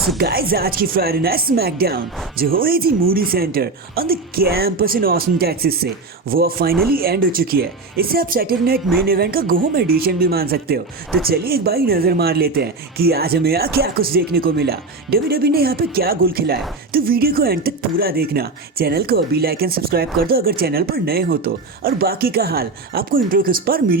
So guys, आज की Friday night SmackDown जो हो रही थी Moody centre on the campus in Austin Texas से वो अब फाइनली एंड हो चुकी है। इसे आप सैटरडे नाइट मेन इवेंट का गोम एडिशन भी मान सकते हो। तो चलिए एक बार नजर मार लेते हैं कि आज हमें यहाँ क्या कुछ देखने को मिला, डब्ल्यूडब्ल्यूई ने यहाँ पे क्या गोल खिलाया। तो वीडियो को एंड तक पूरा देखना। चैनल को अभी लाइक एंड सब्सक्राइब कर दो अगर चैनल पर नए हो तो, और बाकी का हाल आपको इंट्रो के उस पर मिल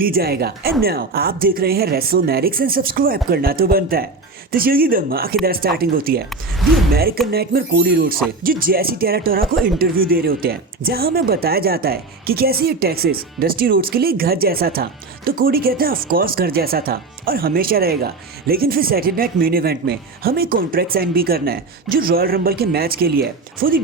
ही जाएगा। एंड नाउ आप देख रहे हैं रेसलमैनिक्स एंड सब्सक्राइब करना तो बनता है। तो चलिए धमाकेदार स्टार्टिंग होती है दी अमेरिकन नाइटमेयर कोडी रोड से, जो जेसी टेराटोरा को इंटरव्यू दे रहे होते हैं, जहां हमें बताया जाता है कि कैसे ये टेक्सास डस्टी रोड्स के लिए घर जैसा था। तो कोडी कहते हैं ऑफ कोर्स घर जैसा था और हमेशा रहेगा, लेकिन फिर सैटरडे नाइट मेन इवेंट में हमें कॉन्ट्रैक्ट साइन भी करना है जो रॉयल रंबल के मैच के लिए है for the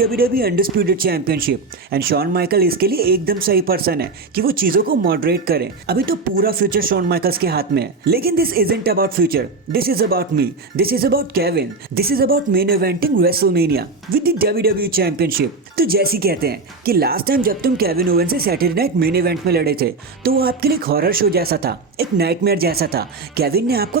WWE undisputed championship. And Shawn Michael इसके लिए एकदम सही पर्सन है कि वो चीजों को मॉडरेट करे। अभी तो पूरा फ्यूचर शॉन माइकल्स के हाथ में है, लेकिन this isn't about future, this is about me, this is about Kevin, this is about main eventing WrestleMania with the WWE championship. तो जैसी कहते हैं कि लास्ट टाइम जब तुम केविन ओवेन से सैटरडे नाइट मेन इवेंट में लड़े थे तो वो आपके लिए एक हॉरर शो जैसा था, एक नाइटमेयर जैसा था। केविन ने आपका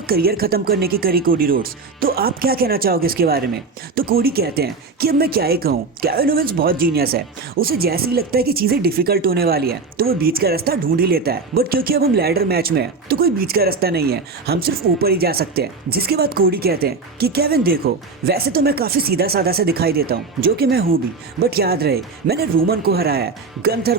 करियर खत्म करने की करी कोडी रोड्स। तो आप क्या कहना चाहोगे इसके बारे में? तो कोडी कहते हैं कि अब मैं क्या ही कहूँ, केविन ओवेंस बहुत जीनियस है। उसे जैसे ही लगता है कि चीजें डिफिकल्ट होने वाली है तो वो बीच का रास्ता ढूंढ ही लेता है, बट क्योंकि अब हम लैडर मैच में है तो कोई बीच का रास्ता नहीं है, हम सिर्फ ऊपर ही जा सकते हैं। जिसके बाद कोडी कहते हैं कि केविन देखो, वैसे तो मैं काफी सीधा साधा सा दिखाई देता हूँ, जो कि मैं हूँ भी, बट याद रहे मैंने रोमन को हराया, गंथर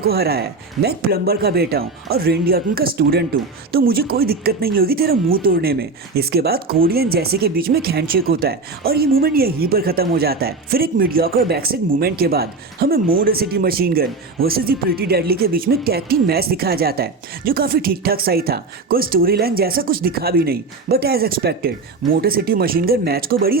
को हराया, मैं एक प्लम्बर का बेटा हूँ और रेंडी ऑर्टन का स्टूडेंट हूँ, तो मुझे कोई दिक्कत नहीं होगी तेरा मुंह तोड़ने में। इसके बाद कोडी एंड जैसी के बीच में एक हैंडशेक होता है और ये मूवमेंट यहीं पर खत्म हो जाता है। फिर एक मीडियोकर बैकस्टेज मूवमेंट के बाद हमें motor city machine gun versus दी प्रीटी डेडली के बीच में टैग टीम मैच दिखाया जाता है, जो काफी ठीक ठाक सही था। कोई स्टोरी लाइन जैसा कुछ दिखा भी नहीं, but as expected motor city machine gun match को बड़ी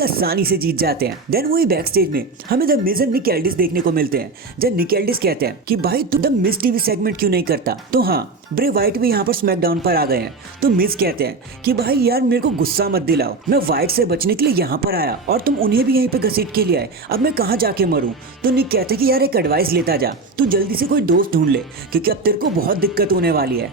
आसानी से जीत जाते हैं। देन वही बैकस्टेज में हमें the Miz and Nick Aldis देखने को मिलते हैं, जब निक एल्डिस कहते हैं कि भाई तू द मिज टीवी सेगमेंट क्यों नहीं करता। तो हाँ, ब्रे वाइट भी यहाँ पर स्मैकडाउन पर आ गए हैं। तो मिज कहते हैं कि भाई यार मेरे को गुस्सा मत दिलाओ, मैं वाइट से बचने के लिए यहाँ पर आया और तुम उन्हें भी यहीं पे घसीट के लिए आए, अब मैं कहाँ जाके मरूं। तो निक कहते हैं कि यार एक एडवाइस लेता जा, तू जल्दी से कोई दोस्त ढूंढ ले क्योंकि अब तेरे को बहुत दिक्कत होने वाली है।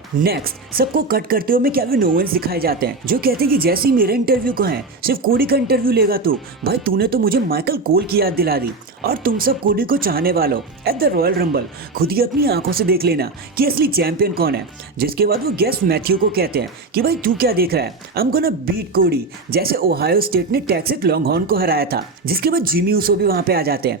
नेक्स्ट सबको कट करते हुए केविन ओवेंस दिखाए जाते हैं, जो कहते हैं कि जैसे ही मेरे इंटरव्यू को है सिर्फ कोडी का इंटरव्यू लेगा तो भाई तूने तो मुझे माइकल कोल की याद दिला दी, और तुम सब कोडी को चाहने वालों एट द रॉयल रंबल खुद ही अपनी आंखों से देख लेना कि असली चैंपियन कौन है। जिसके बाद वो गेस्ट मैथ्यू को कहते हैं कि भाई तू क्या देख रहा है, आई एम गोना बीट कोडी, जैसे ओहायो स्टेट ने टेक्सास लॉन्गहॉर्न को हराया था। जिसके बाद जिमी ऊसो भी वहां पे आ जाते हैं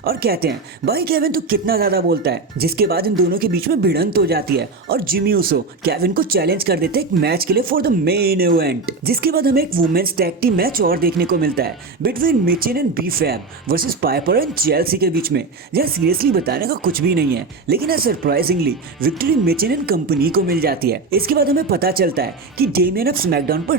और कहते हैं भाई केविन तू कितना ज्यादा बोलता है। जिसके बाद इन दोनों के बीच में भिड़ंत हो जाती है और जिमी ऊसो केविन को चैलेंज कर देते हैं एक मैच के लिए फॉर द मेन इवेंट। जिसके बाद हमें एक वुमेन्स टैग टीम मैच और देखने को मिलता है between Michin and B Fab versus Piper and Chelsea के बीच में, जहाँ सीरियसली बताने का कुछ भी नहीं है, लेकिन सरप्राइजिंगली विक्ट्री मिचिन एंड कंपनी को मिल जाती है। इसके बाद हमें पता चलता है कि डेमियन अब स्मैकडाउन पर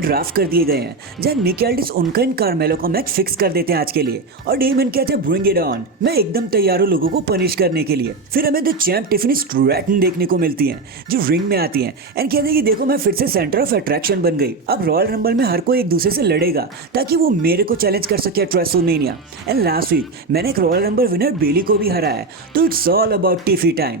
ड्राफ्ट कर दिए गए हैं, जहां निक एल्डिस उनका इन कार्मेलो का मैच फिक्स कर देते हैं आज के लिए, और डेमियन कहते हैं ब्रिंग इट ऑन, मैं एकदम तैयार हूं लोगों को पनिश करने के लिए। फिर हमें द चैंप टिफनी स्ट्रैटन देखने को मिलती हैं, जो रिंग में आती हैं एंड कहते हैं कि देखो मैं फिर से सेंटर ऑफ अट्रैक्शन बन गई, अब रॉयल रंबल में हर कोई एक दूसरे से लड़ेगा ताकि वो मेरे को चैलेंज कर सके at WrestleMania. And last week मैंने एक रॉयल रंबल विनर बेली को भी हराया, तो इट्स ऑल अबाउट टिफी टाइम।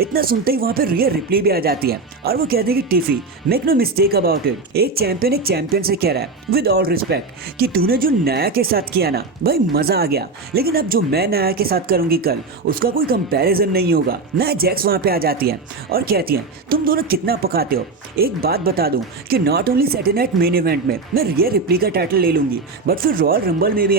इतना सुनते ही वहां पर रिया रिप्ले भी आ जाती है और वो कहते हैं कि Tiffy make no mistake about it, एक चैंपियन से कह रहा है विद ऑल रिस्पेक्ट कि तूने जो नया के साथ किया ना भाई मजा आ गया, लेकिन अब जो मैं नया के साथ करूंगी कल उसका कोई कंपैरिजन नहीं होगा। नया जैक्स वहां पे आ जाती है और कहती है तुम दोनों कितना पकाते हो। एक बात बता दूं कि not only Saturday night main event में मैं रिया रिप्ली का टाइटल ले लूंगी, बट फिर रॉयल रंबल में भी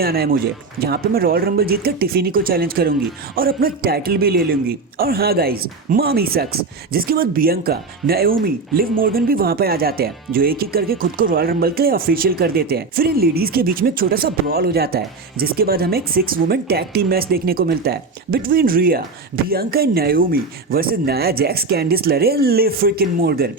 आना है मुझे, जहां पे मैं रॉयल रंबल जीतकर टिफिनी को चैलेंज करूंगी और अपना टाइटल भी ले लूंगी। और हाँ गाइस, मॉमी सक्स। जिसके बाद बियंका, नाओमी, लिव मॉर्गन भी वहां पे आ जाते हैं, जो एक एक करके खुद को रॉयल रंबल के लिए ऑफिशियल कर देते हैं। फिर इन लेडीज के बीच में एक छोटा सा ब्रॉल हो जाता है, जिसके बाद हमें एक 6 वुमेन टैग टीम मैच देखने को मिलता है between Rhea, Bianca and Naomi versus Nia Jax, Candice LeRae, Liv freakin Morgan.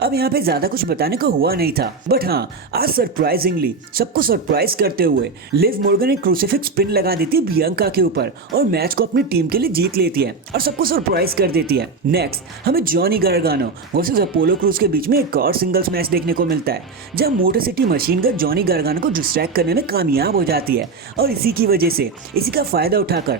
अब यहाँ पे ज्यादा कुछ बताने को हुआ नहीं था, बट हाँ आज सरप्राइजिंगली सबको सरप्राइज करते हुए लिव मॉर्गन एक क्रूसिफिक्स पिन लगा देती है बियंका के ऊपर और मैच को अपनी टीम के लिए जीत लेती है और सबको सरप्राइज कर देती है। नेक्स्ट हमें Johnny Gargano versus Apollo Crews के बीच में एक और सिंगल्स मैच देखने को मिलता है, जहां motor city machine gun Johnny Gargano को डिस्ट्रैक्ट करने में कामयाब हो जाती है और इसी की वजह से इसी का फायदा उठाकर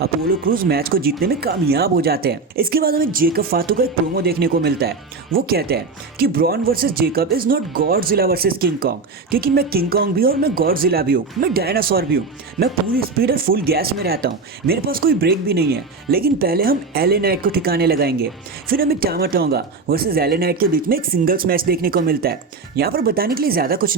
अपोलो क्रूज मैच को जीतने में कामयाब हो जाते हैं। इसके बाद हमें जेकब फातू का एक प्रोमो देखने को मिलता है। वो कहते हैं कि Braun versus Jacob is not Godzilla versus King Kong, क्योंकि मैं किंग कॉन्ग भी हूं और मैं गॉडजिला भी हूँ, मैं डायनासोर भी हूँ, मैं पूरी स्पीड और फुल गैस में रहता हूँ, मेरे पास कोई ब्रेक भी नहीं है। लेकिन पहले हम एले नाइट को ठिकाने लगाएंगे। फिर हमें टामा टोंगा वर्सेस एले नाइट के बीच में एक सिंगल्स मैच देखने को मिलता है। यहाँ पर बताने के लिए ज्यादा कुछ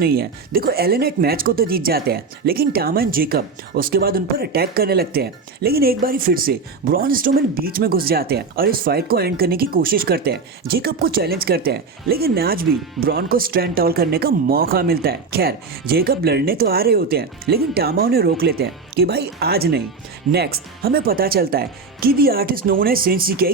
नहीं है। देखो, एले नाइट मैच को तो जीत जाते हैं, लेकिन टामा एंड जेकब उसके बाद उन पर अटैक करने लगते हैं। लेकिन एक बार फिर से ब्रॉन स्ट्रोमैन बीच में घुस जाते हैं और इस फाइट को एंड करने की कोशिश करते हैं, जेकब को चैलेंज करते हैं, लेकिन आज भी ब्रॉन को स्ट्रेंथ टॉल करने का मौका मिलता है। खैर, जेकब लड़ने तो आ रहे होते हैं, लेकिन टामा उन्हें रोक लेते हैं कि भाई आज नहीं। नेक्स्ट हमें पता चलता है कि दी आर्टिस्ट नोन है शिंसुके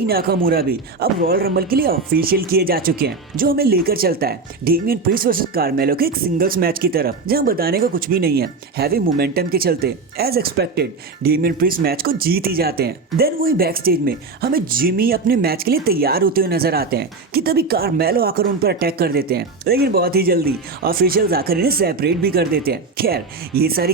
नाकामुरा भी अब रॉयल रंबल के लिए ऑफिशियल किए जा चुके हैं, जो हमें लेकर चलता है डेमियन प्रीस्ट वर्सेस कार्मेलो के एक सिंगल्स मैच की तरफ, जहां बताने का कुछ भी नहीं है। हैवी मोमेंटम के चलते as expected Damian Priest match को जीत ही जाते हैं। देन वही बैक स्टेज में हमें जिमी अपने मैच के लिए तैयार होते हुए नजर आते हैं कि तभी कार्मेलो आकर उन पर अटैक कर देते हैं, लेकिन बहुत ही जल्दी ऑफिशियल्स आकर इन्हें सेपरेट भी कर देते हैं। खैर, ये सारी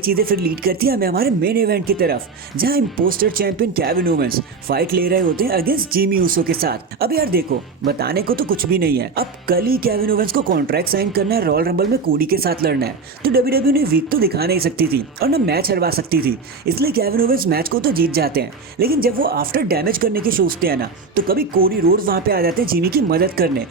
चीजें फिर लीड करती है हमें हमारे मेन इवेंट की तरफ, जहां impostor champion Kevin Owens fight ले रहे होते हैं अगेंस्ट जिमी ऊसो के साथ। अब यार देखो, बताने को तो कुछ भी नहीं है। अब कल ही केविन ओवेंस को कॉन्ट्रैक्ट साइन करना है, रॉयल रंबल में कोडी के साथ लड़ना है, तो डब्ल्यूडब्ल्यू ने वीक तो दिखा नहीं सकती थी और ना मैच हरवा सकती थी, इसलिए केविन ओवेंस मैच को तो जीत जाते हैं। लेकिन जब वो आफ्टर डैमेज करने की सोचते हैं ना, तो कभी कोडी रोड्स वहां पे आ जाते हैं जिमी की मदद करने,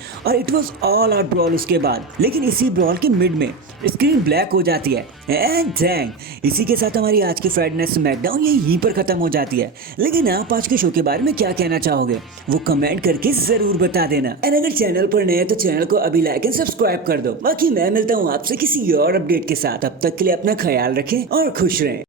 और it was all out brawl उसके बाद। लेकिन इसी ब्रॉल के मिड में स्क्रीन ब्लैक हो जाती है एंड डैंग, इसी के साथ हमारी आज की फ्राइडे नाइट स्मैकडाउन यहीं पर खत्म हो जाती है। लेकिन आप आज के शो के बारे में क्या कहना चाहोगे, वो कमेंट करके जरूर बता देना। एंड अगर चैनल पर नए हैं तो चैनल को अभी लाइक एंड सब्सक्राइब कर दो। बाकी मैं मिलता हूँ आपसे किसी और अपडेट के साथ, अब तक के लिए अपना ख्याल रखें और खुश रहें।